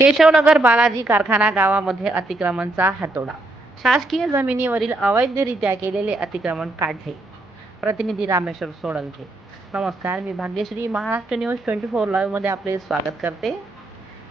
केशवनगर बालाजी कारखाना गावामध्ये अतिक्रमणचा हातोडा. शासकीय जमिनीवरील अवैधरित्या केलेले अतिक्रमण काढले. प्रतिनिधी रामेश्वर सोळंके. नमस्कार, मी भाग्यश्री. महाराष्ट्र न्यूज 24 लाईव्ह मध्ये आपले स्वागत करते.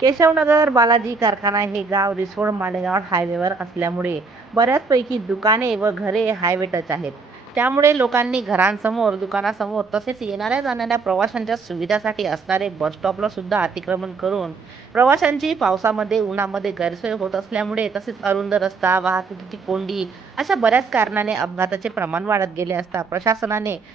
केशवनगर बालाजी कारखाना हे गाव रिसोड मालेगाव हायवेवर असल्यामुळे बऱ्याचपैकी दुकाने व घरे हायवे टच आहेत. त्यामुळे लोकांनी घरांसमोर, दुकानासमोर तसेच येणाऱ्या जाणाऱ्या प्रवाशांच्या सुविधासाठी असणारे बस स्टॉपला सुद्धा अतिक्रमण करून प्रवाशांची पावसामध्ये, उन्हामध्ये गैरसोय होत असल्यामुळे तसेच अरुंद रस्ता, वाहतुकीची कोंडी अशा बऱ्याच कारणाने अपघाताचे प्रमाण वाढत गेले असता प्रशासनाने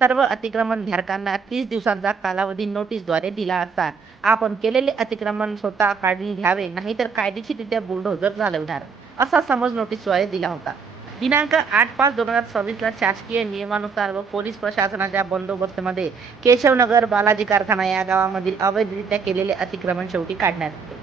सर्व अतिक्रमणधारकांना 30 दिवसांचा कालावधी नोटीसद्वारे दिला असता आपण केलेले अतिक्रमण स्वतः काढून घ्यावे, नाहीतर कायदेशीररित्या बुलडोझर चालवणार असा समज नोटीसद्वारे दिला होता. दिनांक 8/5/2026 ला शासकीय नियमानुसार व पोलीस प्रशासनाच्या बंदोबस्तामध्ये केशवनगर बालाजी कारखाना या गावामधील अवैधरित्या केलेले अतिक्रमण शेवटी काढण्यात आले.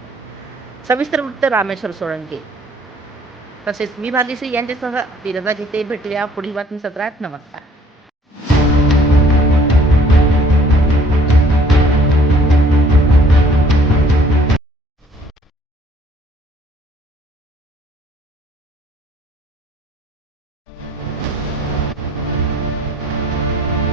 सविस्तर वृत्त रामेश्वर सोळंके. तसेच मी भाग्यश्री यांच्यासह फिरजा घेते. भेटूया पुढील बातमी सत्रात. नमस्कार.